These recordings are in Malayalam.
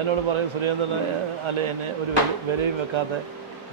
എന്നോട് പറയും സുരേന്ദ്രൻ അല്ലെ എന്നെ ഒരു വിലയും വെക്കാത്ത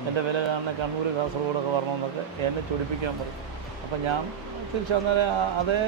എൻ്റെ വില കാണുന്ന കണ്ണൂർ കാസർഗോഡൊക്കെ വരണമെന്നൊക്കെ എന്നെ ചൊടിപ്പിക്കാൻ പറയും. അപ്പം ഞാൻ തിരിച്ചന്നേരം അതേ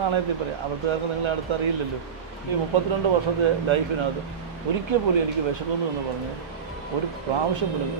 നാണയത്തിൽ പറയാം, അവിടുത്തുകാർക്ക് നിങ്ങളെ അടുത്തറിയില്ലല്ലോ. ഈ 32 വർഷത്തെ ലൈഫിനകത്ത് ഒരിക്കൽ പോലും എനിക്ക് വിശക്കുന്നു എന്ന് പറഞ്ഞ് ഒരു പ്രാവശ്യം പോലും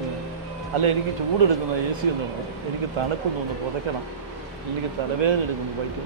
അല്ല എനിക്ക് ചൂടെടുക്കുന്ന AC ഒന്നും, എനിക്ക് തണുപ്പൊന്നും പുതയ്ക്കണം, എനിക്ക് തലവേദന എടുക്കുന്നു ബൈക്ക്,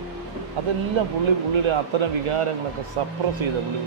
അതെല്ലാം പുള്ളിയുടെ അത്തരം വികാരങ്ങളൊക്കെ സപ്രസ് ചെയ്ത പുള്ളി.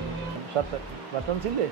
ഷർട്ട് ബട്ടൺസ് ഇല്ലേ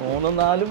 3-4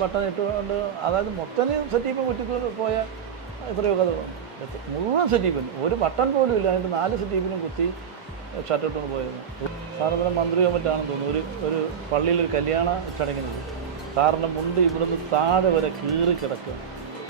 ബട്ടൺ ഇട്ടുകൊണ്ട്, അതായത് മൊത്തം സെറ്റീപ്പ് കുറ്റിക്ക് പോയാൽ എത്രയോ കഥ മുഴുവൻ സെറ്റീപ്പിന് ഒരു ബട്ടൺ പോലും ഇല്ല, അതിൻ്റെ 4 സെറ്റീപ്പിനും കുത്തി ഷർട്ട് ഇട്ടുകൊണ്ട് പോയിരുന്നു. സാറിന് മന്ത്രിയോ മറ്റാണെന്ന് തോന്നുന്നു, ഒരു പള്ളിയിലൊരു കല്യാണ ചടങ്ങിനുണ്ട്. സാറിൻ്റെ മുണ്ട് ഇവിടുന്ന് താഴെ വരെ കീറി കിടക്കുക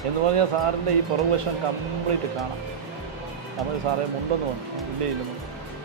എന്ന് പറഞ്ഞാൽ സാറിൻ്റെ ഈ പുറകുവശം കംപ്ലീറ്റ് കാണാം. നമ്മൾ സാറേ മുണ്ടെന്ന് പറഞ്ഞു, ഇല്ലെന്ന്.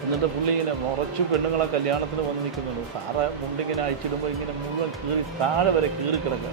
എന്നിട്ട് പുള്ളി ഇങ്ങനെ മുറച്ചു പെണ്ണുങ്ങളെ കല്യാണത്തിന് വന്ന് നിൽക്കുന്നുള്ളൂ. സാറ് മുണ്ടിങ്ങനെ അയച്ചിടുമ്പോൾ ഇങ്ങനെ മുഴുവൻ കീറി താഴെ വരെ കീറി കിടക്കുക.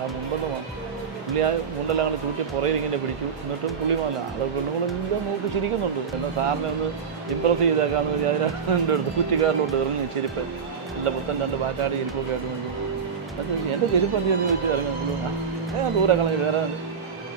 ആ മുണ്ടെന്ന് പറഞ്ഞു. പുള്ളി ആ മുണ്ടെല്ലാം അങ്ങനെ ചൂട്ടി പുറയിൽ ഇങ്ങനെ പിടിച്ചു. എന്നിട്ടും പുള്ളി വന്നില്ല. അത് പെണ്ണുങ്ങളെല്ലാം നോക്കി ചിരിക്കുന്നുണ്ട്. എന്നാൽ സാറിനെ ഒന്ന് ഇമ്പ്രസ് ചെയ്തേക്കാന്ന് വിചാരിച്ചാൽ എൻ്റെ അടുത്ത് കുറ്റിക്കാരിലോട്ട് എറിഞ്ഞ് ചെരുപ്പ് നല്ല പുത്തൻ 2 ബാറ്റാടി ചെരുപ്പൊക്കെ ആയിട്ട് വേണ്ടി. അത് എൻ്റെ ചെരുപ്പ് എന്ത് എന്ന് ചോദിച്ചു ഇറങ്ങി. ഞാൻ ദൂരെ കളഞ്ഞ് വേറെ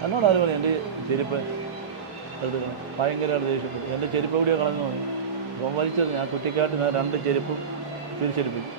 എന്നോട് ആരും പറഞ്ഞു എൻ്റെ ചെരുപ്പ് എടുക്കണം. ഭയങ്കരമായിട്ട് ദേഷ്യപ്പെട്ടു. എൻ്റെ ചെരുപ്പ് എവിടെയോ കളഞ്ഞു പോയി. അപ്പം വലിച്ചത് ഞാൻ കുറ്റിക്കാട്ടിന് 2 ചെരുപ്പും തിരിച്ചെടുപ്പിച്ചു.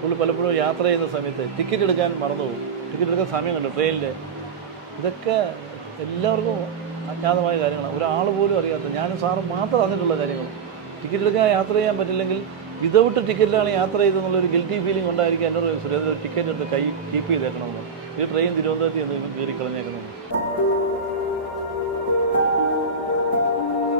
പുള്ളി പലപ്പോഴും യാത്ര ചെയ്യുന്ന സമയത്ത് ടിക്കറ്റ് എടുക്കാൻ മറന്നു പോകും. ടിക്കറ്റ് എടുക്കാൻ സമയം കണ്ടു ട്രെയിനിൽ. ഇതൊക്കെ എല്ലാവർക്കും അജ്ഞാതമായ കാര്യങ്ങളാണ്, ഒരാൾ പോലും അറിയാത്ത, ഞാനും സാറും മാത്രം അറിഞ്ഞിട്ടുള്ള കാര്യങ്ങൾ. ടിക്കറ്റ് എടുക്കാൻ യാത്ര ചെയ്യാൻ പറ്റില്ലെങ്കിൽ വിതൗട്ട് ടിക്കറ്റിലാണ് യാത്ര ചെയ്തെന്നുള്ളൊരു ഗിൽറ്റി ഫീലിംഗ് ഉണ്ടായിരിക്കും. എന്നോട് സുരേന്ദ്രൻ ടിക്കറ്റ് എടുത്ത് കൈ കീപ്പ് ചെയ്തേക്കണമെന്ന്. ഈ ട്രെയിൻ തിരുവനന്തപുരത്ത് എന്തെങ്കിലും കയറി കളഞ്ഞേക്കണമെന്ന്.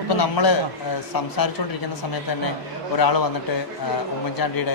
ഇപ്പം നമ്മൾ സംസാരിച്ചുകൊണ്ടിരിക്കുന്ന സമയത്ത് തന്നെ ഒരാൾ വന്നിട്ട് ഉമ്മൻചാണ്ടിയുടെ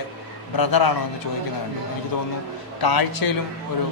ബ്രദറാണോ എന്ന് ചോദിക്കുന്നുണ്ട്. എനിക്ക് തോന്നുന്നു കാഴ്ചയിലും ഒരു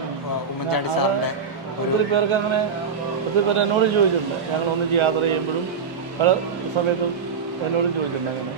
ഉമ്മൻചാണ്ടി സാറിൻ്റെ ഒത്തിരി പേർക്ക് അങ്ങനെ ഒത്തിരി പേര് എന്നോടും ചോദിച്ചിട്ടുണ്ട്. ഞങ്ങൾ ഒന്നിച്ച് യാത്ര ചെയ്യുമ്പോഴും പല സമയത്തും എന്നോടും ചോദിച്ചിട്ടുണ്ട്. അങ്ങനെ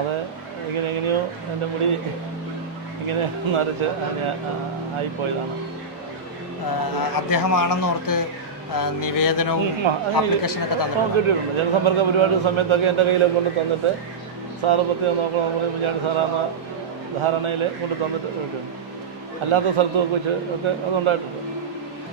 അത് എങ്ങനെയോ എൻ്റെ മുടി ഇങ്ങനെ നരച്ച് ആയിപ്പോയതാണ്. അദ്ദേഹമാണെന്നോർത്ത് നിവേദനവും ആപ്ലിക്കേഷനൊക്കെ കിട്ടിയിട്ടുണ്ട്. ജനസമ്പർക്ക പരിപാടി സമയത്തൊക്കെ എൻ്റെ കയ്യിലൊക്കെ കൊണ്ട് തന്നിട്ട് സാറ് പ്രത്യേകം നോക്കണം, നമ്മൾ ഉമ്മൻചാണ്ടി സാറാണെന്ന ധാരണയിൽ കൊണ്ട് തന്നിട്ട് കിട്ടിയിട്ടുണ്ട്. അല്ലാത്ത സ്ഥലത്തൊക്കെ വെച്ച് ഒക്കെ അതുണ്ടായിട്ടുണ്ട്.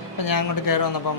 ഇപ്പം ഞാൻ അങ്ങോട്ട് കയറി വന്നപ്പം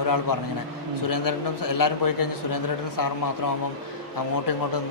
ഒരാൾ പറഞ്ഞിങ്ങനെ സുരേന്ദ്രനും എല്ലാവരും പോയി കഴിഞ്ഞ് സുരേന്ദ്രനും സാറും മാത്രമാകുമ്പം അങ്ങോട്ടും ഇങ്ങോട്ടും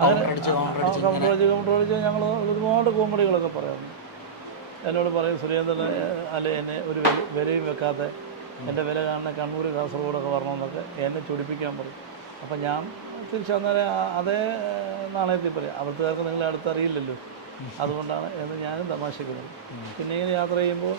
കൗണ്ടർ അടിച്ച് ഞങ്ങൾ ഒരുപാട് കോമഡികളൊക്കെ പറയാറുണ്ട്. എന്നോട് പറയും സുരേന്ദ്രൻ അല്ലെ എന്നെ ഒരു വിലയും വെക്കാത്ത എൻ്റെ വില കാണുന്ന കണ്ണൂർ കാസർഗോഡൊക്കെ വരണമെന്നൊക്കെ എന്നെ ചൊടിപ്പിക്കാൻ പറയും. അപ്പം ഞാൻ തിരിച്ചന്നേരം അതേ നാണയത്തിൽ പറയാം, അവിടുത്തുകാർക്ക് നിങ്ങളെ അടുത്തറിയില്ലല്ലോ, അതുകൊണ്ടാണ് എന്ന് ഞാനും തമാശക്കുന്നത്. പിന്നെ ഇങ്ങനെ യാത്ര ചെയ്യുമ്പോൾ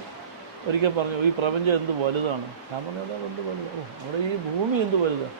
ഒരിക്കൽ പറഞ്ഞു, ഈ പ്രപഞ്ചം എന്ത് വലുതാണ്. ഞാൻ പറഞ്ഞത് എന്ത് വലുത്, നമ്മുടെ ഈ ഭൂമി എന്ത് വലുതാണ്.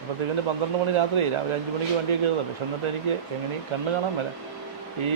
അപ്പോഴത്തേക്കിൻ്റെ 12 മണി രാത്രി, രാവിലെ 5 മണിക്ക് വണ്ടിയൊക്കെ കയറുമല്ലോ. പക്ഷെ എന്നിട്ട് എനിക്ക് എങ്ങനെ കണ്ണ് കാണാൻ വരാം, ഈ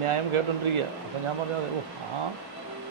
ന്യായം കേട്ടോണ്ടിരിക്കുക. അപ്പം ഞാൻ പറഞ്ഞത് ആ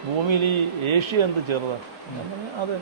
ഭൂമിയിൽ ഈ ഏഷ്യ എന്ത് ചെറുതാണ്. ഞാൻ പറഞ്ഞു അതെ.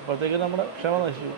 അപ്പോഴത്തേക്ക് നമ്മുടെ ക്ഷമ നശിച്ചു.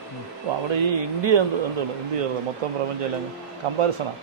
അവിടെ ഈ ഇന്ത്യ എന്തുള്ളൂ, എന്ത് ചെറുതാണ്, മൊത്തം പ്രപഞ്ചം എല്ലാം കമ്പാരിസണാണ്.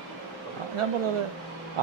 ഞാൻ പറഞ്ഞത്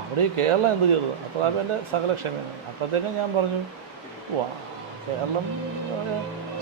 അവിടെ ഈ കേരളം എന്ത് ചെറുതാണ്. അപ്പോഴാണ് എൻ്റെ സകല ക്ഷമയാണ്. അപ്പോഴത്തേക്കും ഞാൻ പറഞ്ഞു കേരളം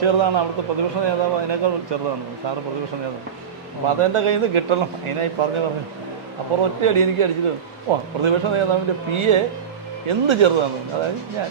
ചെറുതാണ്, അവിടുത്തെ പ്രതിപക്ഷ നേതാവ് അതിനേക്കാൾ ചെറുതാണ്, സാറ് പ്രതിപക്ഷ നേതാവ്. അപ്പോൾ അതെൻ്റെ കയ്യിൽ നിന്ന് കിട്ടണം, അതിനായി പറഞ്ഞു. അപ്പോൾ ഒറ്റയടി എനിക്ക് അടിച്ചിട്ട് പ്രതിപക്ഷ നേതാവിൻ്റെ PA എന്ത് ചെറുതാണ്. അതായത് ഞാൻ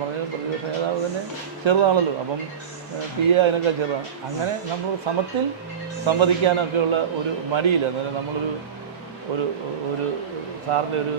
പറഞ്ഞത് പ്രതിപക്ഷ നേതാവ് തന്നെ ചെറുതാണല്ലോ, അപ്പം PA അതിനേക്കാൾ ചെറുതാണ്. അങ്ങനെ നമ്മൾ സമത്തിൽ സംവദിക്കാനൊക്കെയുള്ള ഒരു മടിയില്ല. അന്നേരം നമ്മളൊരു ഒരു ഒരു സാറിൻ്റെ ഒരു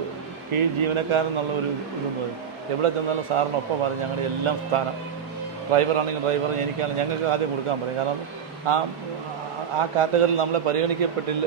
കീഴ് ജീവനക്കാരൻ എന്നുള്ള ഒരു ഇതെന്ന് പറയും. എവിടെ ചെന്നാലും സാറിനൊപ്പം പറയും ഞങ്ങളുടെ എല്ലാം സ്ഥാനം. ഡ്രൈവറാണെങ്കിൽ ഡ്രൈവർ, എനിക്കാണെങ്കിൽ ഞങ്ങൾക്ക് ആദ്യം കൊടുക്കാൻ പറയും. കാരണം ആ കാറ്റഗറിയിൽ നമ്മളെ പരിഗണിക്കപ്പെട്ടില്ല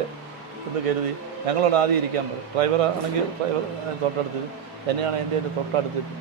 എന്ന് കരുതി ഞങ്ങളോട് ആദ്യം ഇരിക്കാൻ പറയും. ഡ്രൈവറാണെങ്കിൽ ഡ്രൈവർ തൊട്ടടുത്ത്, എന്നെയാണ് എൻ്റെ തൊട്ടടുത്തിട്ട്,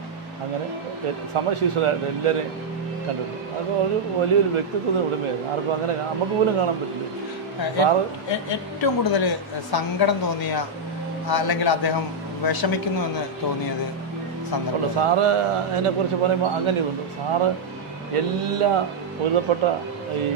അങ്ങനെ സമശീർഷരായിട്ട് എല്ലാവരെയും കണ്ടിട്ടുണ്ട്. അത് ഒരു വലിയൊരു വ്യക്തിത്വത്തിന് ഉടമയായിരുന്നു. ആർക്കും അങ്ങനെ നമുക്ക് പോലും കാണാൻ പറ്റില്ല. ഏറ്റവും കൂടുതൽ സങ്കടം തോന്നിയ അല്ലെങ്കിൽ അദ്ദേഹം വിഷമിക്കുന്നു എന്ന് തോന്നിയത് സന്ദർഭം? സാറ് അതിനെക്കുറിച്ച് പറയുമ്പോൾ അങ്ങനെയുണ്ട്. സാറ് എല്ലാ ഒരുതപ്പെട്ട ഈ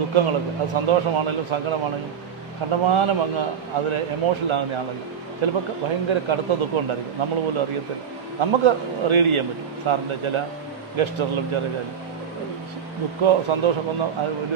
ദുഃഖങ്ങളൊക്കെ, അത് സന്തോഷമാണെങ്കിലും സങ്കടമാണെങ്കിലും കണ്ടമാനം അങ്ങ് അതിൽ എമോഷണലാകുന്ന ആളല്ല. ചിലപ്പോൾ ഭയങ്കര കടുത്ത ദുഃഖം ഉണ്ടായിരിക്കും, നമ്മൾ പോലും അറിയത്തില്ല. നമുക്ക് റീഡ് ചെയ്യാൻ പറ്റും സാറിൻ്റെ ചില ഗസ്റ്ററിലും ചില കാര്യം ദുഃഖമോ സന്തോഷമൊന്നും അത്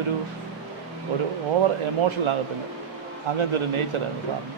ഒരു ഓവർ എമോഷണൽ ആകത്തില്ല. അങ്ങനത്തെ ഒരു നേച്ചറാണ് സാറിന്.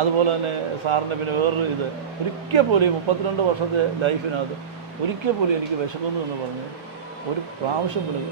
അതുപോലെ തന്നെ സാറിൻ്റെ പിന്നെ വേറൊരു ഇത്, ഒരിക്കൽ പോലും 32 വർഷത്തെ ലൈഫിനകത്ത് ഒരിക്കൽ പോലും എനിക്ക് വിശക്കുന്നു എന്ന് പറഞ്ഞ് ഒരു പ്രാവശ്യം പോലും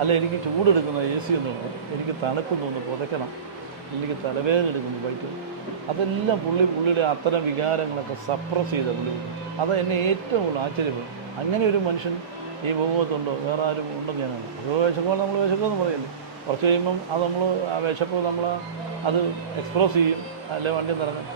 അല്ല എനിക്ക് ചൂടെടുക്കുന്ന AC ഒന്നുണ്ട്, എനിക്ക് തണുപ്പൊന്ന് പുതയ്ക്കണം, എനിക്ക് തലവേദന എടുക്കുന്നു വൈകിട്ട്, അതെല്ലാം പുള്ളിയുടെ അത്തരം വികാരങ്ങളൊക്കെ സപ്രസ് ചെയ്ത പുള്ളി. അത് എന്നെ ഏറ്റവും കൂടുതൽ ആശ്ചര്യപ്പെടും. അങ്ങനെ ഒരു മനുഷ്യൻ ഈ ഭൂമുഖത്തുണ്ടോ, വേറെ ആരും ഉണ്ടെന്ന് ഞാനാണ്. അത് വിശക്കുമ്പോൾ നമ്മൾ വിശക്കുമെന്ന് പറയല്ലേ, കുറച്ച് കഴിയുമ്പം അത് നമ്മൾ ആ വിശപ്പ് നമ്മൾ അത് എക്സ്പ്രസ് ചെയ്യും. അല്ലെ വണ്ടി നിറങ്ങും.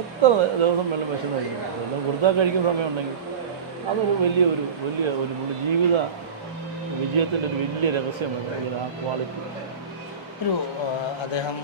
എത്ര ദിവസം വെള്ളം വിശന്ന് കഴിക്കും, അതെല്ലാം വെറുതെ കഴിക്കുന്ന സമയമുണ്ടെങ്കിൽ അതൊരു വലിയ ഒരു ജീവിത വിജയത്തിൻ്റെ ഒരു വലിയ രഹസ്യമാണ് ആ ക്വാളിറ്റി. അദ്ദേഹം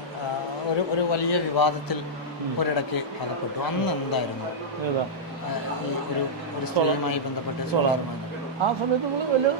ഒരു വലിയ വിവാദത്തിൽ ഒരിടയ്ക്ക് അകപ്പെട്ടു. അന്ന് എന്തായിരുന്നു ഏതാ ഈ ഒരു സ്ത്രീയുമായി ബന്ധപ്പെട്ട് സോളാറുമായി? ആ സമയത്ത് പുള്ളി വലിയ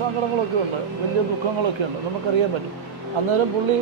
സങ്കടങ്ങളൊക്കെ ഉണ്ട്, വലിയ ദുഃഖങ്ങളൊക്കെ ഉണ്ട്, നമുക്കറിയാൻ പറ്റും. അന്നേരം പുള്ളി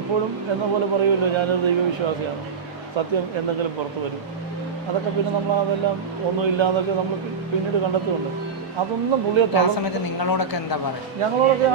എപ്പോഴും എന്ന പോലെ പറയുമല്ലോ, ഞാനൊരു ദൈവവിശ്വാസിയാണ്, സത്യം എന്തെങ്കിലും പുറത്തു വരും. അതൊക്കെ പിന്നെ നമ്മൾ അതെല്ലാം ഒന്നുമില്ലാതൊക്കെ നമ്മൾ പിന്നീട് കണ്ടെത്തുന്നുണ്ട്. അതൊന്നും പുള്ളിയെ ആ സമയത്ത് നിങ്ങളോടൊക്കെ എന്താ പറയുക? ഞങ്ങളോടൊക്കെ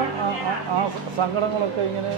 ആ സങ്കടങ്ങളൊക്കെ ഇങ്ങനെ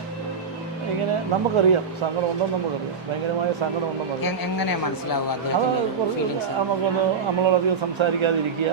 നമുക്കറിയാം, സങ്കടം ഉണ്ടെന്ന് നമുക്കറിയാം, ഭയങ്കരമായ സങ്കടം ഉണ്ടെന്ന്. എങ്ങനെ മനസ്സിലാവുക? അത് കുറച്ച് നമുക്കൊന്ന് നമ്മളോടധികം സംസാരിക്കാതിരിക്കുക,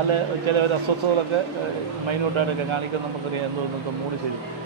അല്ലെ ചില ഒരു അസ്വസ്ഥതകളൊക്കെ മൈന്യൂട്ടായിട്ടൊക്കെ കാണിക്കാൻ നമുക്കറിയാം. എന്തോന്നും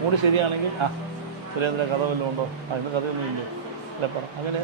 മൂഡ് ശരിയാണെങ്കിൽ സുരേന്ദ്ര കഥ വല്ലതും ഉണ്ടോ, അതിന് കഥയൊന്നും ഇല്ല, അല്ലെ പറ. അങ്ങനെ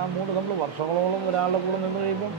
ആ മൂഡ് നമ്മൾ വർഷങ്ങളോളം ഒരാളുടെ കൂടെ നിന്ന് കഴിയുമ്പം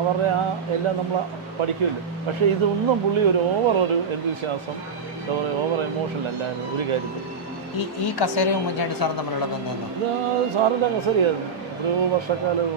അവരുടെ ആ എല്ലാം നമ്മൾ പഠിക്കുമല്ലോ. പക്ഷേ ഇതൊന്നും പുള്ളി ഒരു എന്തുവിശ്വാസം, ഓവർ എമോഷണൽ അല്ലായിരുന്നു ഒരു കാര്യത്തിൽ. ഈ കസേരയും ഉമ്മൻചാണ്ടി സാറും തമ്മിലുള്ള ബന്ധം ഇത് സാറിൻ്റെ കസേരയായിരുന്നു. ഒരു വർഷക്കാലം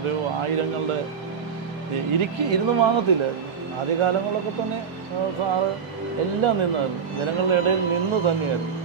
ഒരു ആയിരങ്ങളുടെ ഇരുന്ന് വാങ്ങത്തില്ലായിരുന്നു. ആദ്യകാലങ്ങളിലൊക്കെ തന്നെ സാറ് എല്ലാം നിന്നായിരുന്നു, ജനങ്ങളുടെ ഇടയിൽ നിന്ന് തന്നെയായിരുന്നു.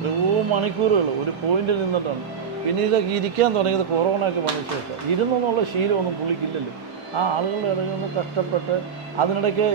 ഒരു മണിക്കൂറുകൾ ഒരു പോയിന്റിൽ നിന്നിട്ടാണ്. പിന്നെ ഇതൊക്കെ ഇരിക്കാൻ തുടങ്ങിയത് കൊറോണയൊക്കെ വന്ന ശേഷം. ഇരുന്നുള്ള ശീലമൊന്നും പുള്ളിക്കില്ലല്ലോ. ആ ആളുകളുടെ ഇടയിൽ നിന്ന് കഷ്ടപ്പെട്ട് അതിനിടയ്ക്ക്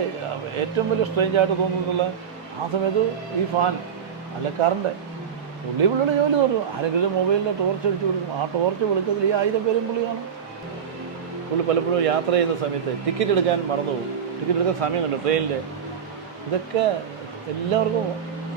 ഏറ്റവും വലിയ സ്ട്രേഞ്ചായിട്ട് തോന്നുന്നുള്ള ആ സമയത്ത് ഈ ഫാൻ അല്ല കറണ്ട് പുള്ളിയുടെ ജോലി തുടങ്ങും. ആരെങ്കിലും മൊബൈലിൽ ടോർച്ച് അടിച്ചു കൊടുക്കും. ആ ടോർച്ച് വിളിച്ചതിൽ ഈ 1000 പേരും പുള്ളിയാണ്. പുള്ളി പലപ്പോഴും യാത്ര ചെയ്യുന്ന സമയത്ത് ടിക്കറ്റ് എടുക്കാൻ മറന്നുപോകും. ടിക്കറ്റ് എടുക്കാൻ സമയം കണ്ടു ട്രെയിനിൽ. ഇതൊക്കെ എല്ലാവർക്കും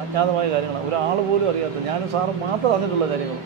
അജ്ഞാതമായ കാര്യങ്ങളാണ്, ഒരാൾ പോലും അറിയാത്ത, ഞാനും സാറും മാത്രം അറിഞ്ഞിട്ടുള്ള കാര്യങ്ങൾ.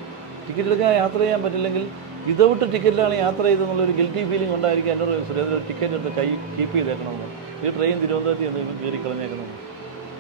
ടിക്കറ്റ് എടുക്കാൻ യാത്ര ചെയ്യാൻ പറ്റില്ലെങ്കിൽ വിതൗട്ട് ടിക്കറ്റിലാണ് യാത്ര ചെയ്തെന്നുള്ളൊരു ഗിൽറ്റി ഫീലിംഗ് ഉണ്ടായിരിക്കും. എന്നോട് സുരേന്ദ്ര ടിക്കറ്റ് എടുത്ത് കൈ കീപ്പ് ചെയ്തേക്കണമെന്ന്, ഈ ട്രെയിൻ തിരുവനന്തപുരത്ത് നിന്ന് കയറി കളഞ്ഞേക്കണമെന്ന്.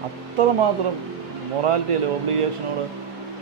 അത്രമാത്രം മൊറാലിറ്റിയിൽ ഓബ്ലിഗേഷനോട്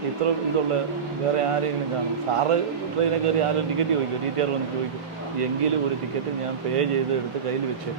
ഇതുള്ള വേറെ ആരെങ്കിലും കാണും. സാറ് ട്രെയിനിൽ കയറി ആരും ടിക്കറ്റ് ചോദിക്കും, DTR വന്ന് ചോദിക്കും, എങ്കിലും ഒരു ടിക്കറ്റ് ഞാൻ പേ ചെയ്ത് എടുത്ത് കയ്യിൽ വെച്ച്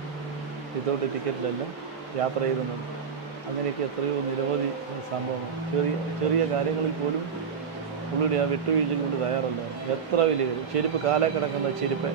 വിതൗട്ട് ടിക്കറ്റിലെല്ലാം യാത്ര ചെയ്തെന്നുണ്ട്. അങ്ങനെയൊക്കെ എത്രയോ നിരവധി സംഭവങ്ങൾ. ചെറിയ കാര്യങ്ങളിൽ പോലും പുള്ളിയുടെ ആ വിട്ടുവീഴ്ച കൊണ്ട് തയ്യാറല്ല. എത്ര വലിയ ചെരുപ്പ്, കാലേ കിടക്കുന്ന ചെരുപ്പ്,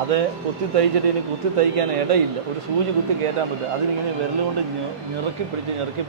അത് കുത്തി തയ്ച്ചിട്ട് ഇനി കുത്തി തയ്ക്കാൻ ഇടയില്ല, ഒരു സൂചി കുത്തി കയറ്റാൻ പറ്റും. അതിനിങ്ങനെ വിരലുകൊണ്ട് ഞെറുക്കി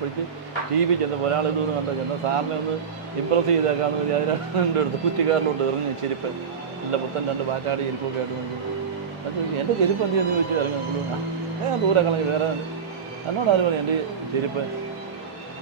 പിടിച്ച് TV ചെന്നപ്പോൾ ഒരാൾ ഇതൊന്ന് കണ്ടോ സാറിനെ ഒന്ന് ഇമ്പ്രസ് ചെയ്തേക്കാന്ന് കരുതി അതിൻ്റെ അടുത്ത് കുറ്റിക്കാരിലോട്ട് എറിഞ്ഞ് ചെരുപ്പ്, നല്ല പുത്തൻ 2 ബാറ്റാടി ചെരുപ്പൊക്കെ ആയിട്ട് നോക്കി. അത് എൻ്റെ ചെരുപ്പ് എന്ത് ചെയ്യുന്നു ചോദിച്ചു ഇറങ്ങി. ദൂരെ കളഞ്ഞ് വേറെ എന്നോട് ആരും പറയും എൻ്റെ ചെരുപ്പ്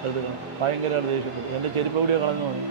എടുക്കണം. ഭയങ്കരമായിട്ട് ദേഷ്യപ്പെട്ടു. എൻ്റെ ചെരുപ്പ് എവിടെയാണ് കളഞ്ഞു പോയി.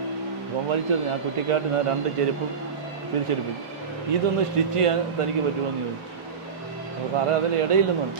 അപ്പം വലിച്ചത് ഞാൻ കുറ്റിക്കാട്ടിന് 2 ചെരുപ്പും തിരിച്ചെടുപ്പിച്ചു. ഇതൊന്ന് സ്റ്റിച്ച് ചെയ്യാൻ തനിക്ക് പറ്റുമെന്ന് ചോദിച്ചു. അപ്പോൾ സാറേ അതിൻ്റെ ഇടയില്ലെന്നാണ്.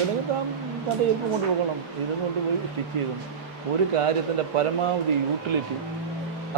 ഇടയിൽ തൻ്റെ ചെരുപ്പ് കൊണ്ട് പോകണം, ഇതും കൊണ്ടുപോയി സ്റ്റിച്ച് ചെയ്തു. ഒരു കാര്യത്തിൻ്റെ പരമാവധി യൂട്ടിലിറ്റി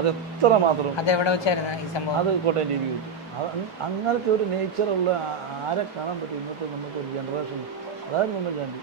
അതെത്ര മാത്രം. അതെവിടെ വെച്ചായിരുന്നു ഈ സംഭവം? അത് കോട്ടയം TV വെച്ചു. അങ്ങനത്തെ ഒരു നേച്ചറുള്ള ആരെ കാണാൻ പറ്റും ഇന്നത്തെ നമുക്കൊരു ജനറേഷൻ. അതായിരുന്നു ഉമ്മൻചാണ്ടി.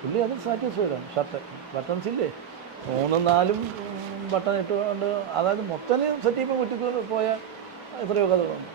പുള്ളി അത് സാറ്റിസ്ഫൈഡാണ്. ഷർട്ട് ബട്ടൺസ് ഇല്ലേ, 3-4 ബട്ടൺ ഇട്ടുകൊണ്ട്, അതായത് മൊത്തം സെറ്റീപ്പ് കുറ്റിക്കൊണ്ട് പോയ എത്രയോ കഥകളുണ്ട്.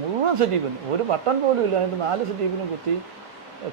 മുഴുവൻ സെറ്റീപ്പിന് ഒരു ബട്ടൺ പോലും ഇല്ല, അതിൻ്റെ 4 സെറ്റീപ്പിനും കുത്തി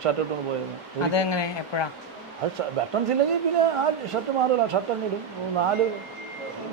ഷർട്ട് ഇട്ടുകൊണ്ട് പോയത്. അതെങ്ങനെ എപ്പോഴാണ്? അത് ബട്ടൺസ് ഇല്ലെങ്കിൽ പിന്നെ ആ ഷർട്ട് മാറില്ല, ഷർട്ട് അങ്ങ് ഇടും. 4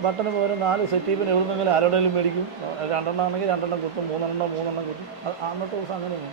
ബട്ടന് പകരം 4 സെറ്റീപ്പിന് എവിടുന്നെങ്കിലും ആരോടെങ്കിലും മേടിക്കും. 2 ആണെങ്കിൽ 2 കുത്തും, 3 കുത്തും. അന്നത്തെ ദിവസം അങ്ങനെയാണ്.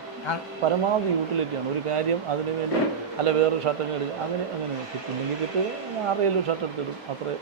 പരമാവധി യൂട്ടിലിറ്റിയാണ് ഒരു കാര്യം. അതിന് വേണ്ടി അല്ല വേറൊരു ഷർട്ടൊക്കെ എടുക്കും, അങ്ങനെ കിട്ടുന്നെങ്കിൽ കിട്ടുക 6-7 ഷർട്ട് എടുത്തിടും. അത്രേ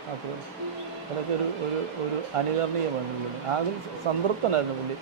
അതൊക്കെ ഒരു അനുകരണീയമാണ്. ആദ്യം സംതൃപ്തനായിരുന്നു പുള്ളി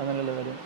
അങ്ങനെയുള്ള കാര്യം.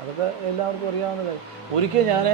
അതൊക്കെ എല്ലാവർക്കും അറിയാവുന്ന കാര്യം. ഒരിക്കൽ ഞാൻ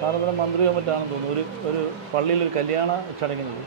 സാറിൻ്റെ മന്ത്രിയോ മറ്റാണെന്ന് തോന്നുന്നു, ഒരു പള്ളിയിലൊരു കല്യാണ ചടങ്ങിനുണ്ട്.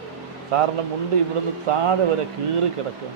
സാറിൻ്റെ മുണ്ട് ഇവിടുന്ന് താഴെ വരെ കീറി കിടക്കുക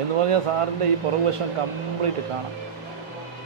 എന്ന് പറഞ്ഞാൽ സാറിൻ്റെ ഈ പുറകുവശം കംപ്ലീറ്റ് കാണാം.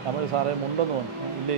നമ്മൾ സാറേ മുണ്ടെന്ന് വന്നു, ഇല്ല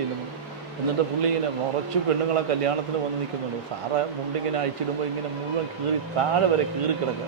എന്നിട്ട് പുള്ളി ഇങ്ങനെ മുറച്ച് പെണ്ണുങ്ങളെ കല്യാണത്തിന് വന്ന് നിൽക്കുന്നുള്ളൂ. സാറ് മുണ്ടിങ്ങനെ അഴിച്ചിടുമ്പോൾ ഇങ്ങനെ മുഴുവൻ കീറി താഴെ വരെ കീറി കിടക്കുക.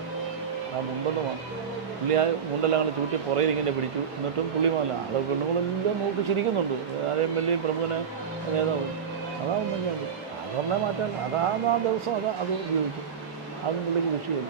ആ മുണ്ടെന്ന് വന്നു പുള്ളി ആ മുണ്ടെല്ലാം അങ്ങനെ ചൂട്ടി പുറയിൽ ഇങ്ങനെ പിടിച്ചു. എന്നിട്ടും പുള്ളി വന്നില്ല. അത് പെണ്ണുങ്ങളെല്ലാം നോക്കി ചിരിക്കുന്നുണ്ട്. ആരെയും വലിയ പ്രമുഖനെ നേതാവ് അതാ ഉമ്മൻചാണ്ടി. അത് പറഞ്ഞാൽ മാറ്റാൻ ആ ദിവസം അത് ഉപയോഗിച്ചു. അതും പുള്ളിക്ക് വിഷയമായി.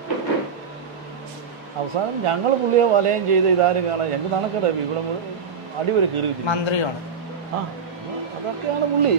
അവസാനം ഞങ്ങൾ പുള്ളിയെ വലയം ചെയ്ത് ഇതാരും കാണാൻ ഞങ്ങൾക്ക് നടക്കട്ടെ ഇവിടെ അടിവരെ കീറി വെച്ചു. മന്ത്രിയാണ്. ആ അതൊക്കെയാണ് പുള്ളി.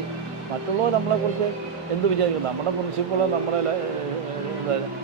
മറ്റുള്ളവർ നമ്മളെക്കുറിച്ച് എന്ത് വിചാരിക്കും? നമ്മുടെ പ്രിൻസിപ്പളോ നമ്മുടെ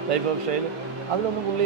ലൈഫ് ഓഫ് സ്റ്റൈൽ അതിലൊന്നും പുള്ളി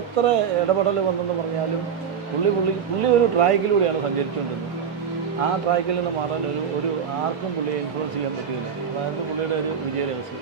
എത്ര ഇടപെടൽ വന്നെന്ന് പറഞ്ഞാലും പുള്ളി ഒരു ട്രാക്കിലൂടെയാണ് സഞ്ചരിച്ചുകൊണ്ടിരുന്നത്. ആ ട്രാക്കിൽ നിന്ന് മാറാൻ ഒരു ആർക്കും പുള്ളിയെ ഇൻഫ്ലുവൻസ് ചെയ്യാൻ പറ്റിയില്ല. അതായത് പുള്ളിയുടെ ഒരു വിജയ രഹസ്യം.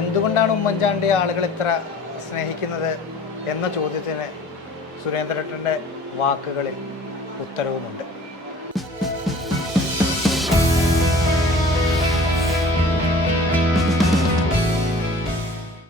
എന്തുകൊണ്ടാണ് ഉമ്മൻചാണ്ടി ആളുകൾ ഇത്ര സ്നേഹിക്കുന്നത് എന്ന ചോദ്യത്തിന് സുരേന്ദ്രേട്ടൻ്റെ വാക്കുകളിൽ ഉത്തരവുമുണ്ട്.